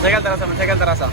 Mencegal terasa.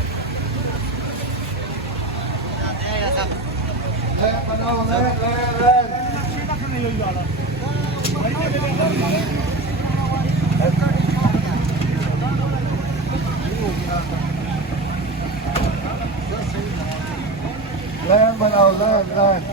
Layan बनाओ layan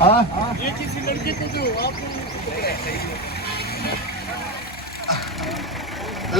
हाँ ये किसी लड़के को दो आप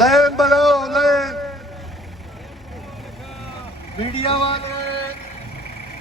लाइन बनाओ लाइन मीडिया वाले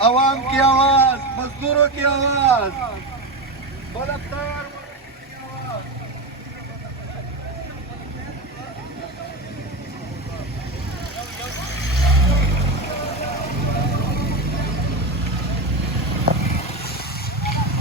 आवाम की आवाज मजदूरों की आवाज बलात्कार की आवाज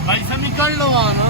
भाई सब निकल लो वहाँ ना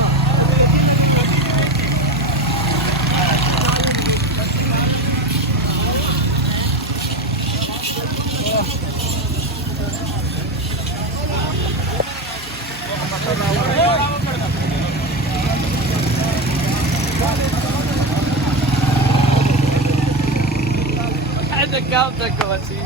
Ada calça como assim?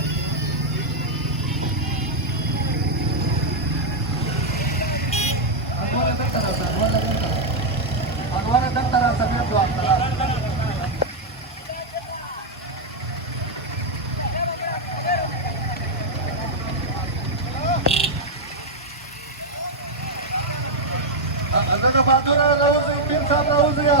Ada batura lauz tim sab lauz ya.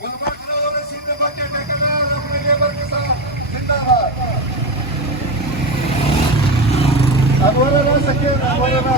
Ulbat lauz sinde bacche ठेकेदार अपने लेबर के साथ जिंदाबाद. अनवर ना सके अनवर ना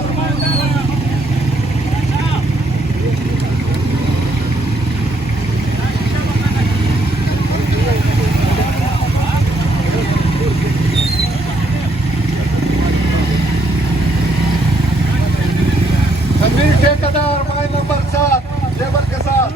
तनवीर ठेकेदार माइन नंबर 7 लेबर के साथ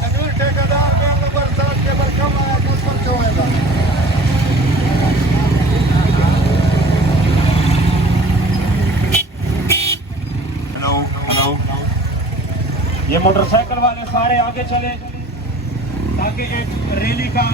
तनवीर ठेकेदार माइन नंबर 7 लेबर कम आया 10 पर होएगा हेलो ये मोटरसाइकिल वाले सारे आगे चले ताकि एक रैली की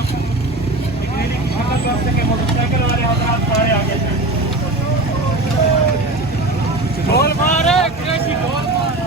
शक्ल कर सके मोटरसाइकिल वाले हजरात सारे आगे चले ढोल मारे क्रेजी ढोल मारे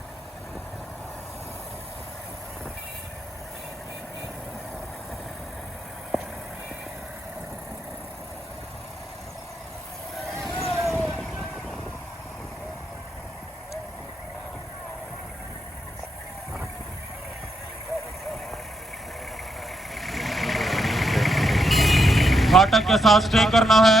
फाटक के साथ स्टे करना है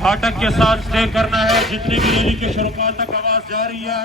फाटक के साथ स्टे करना है जितनी भी रैली के शुरुआत तक आवाज जा रही है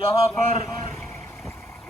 यहाँ पर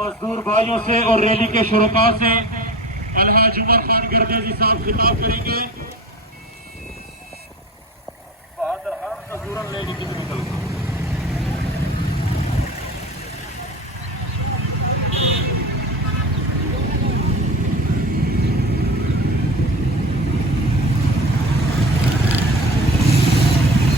मजदूर भाइयों से और रैली के शुरुआत से अलहाज उमर खान गर्देजी साहब खिताब करेंगे बहादुर खान मजदूरन रैली की निकल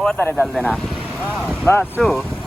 વધારે ચાલ દેના બસ શું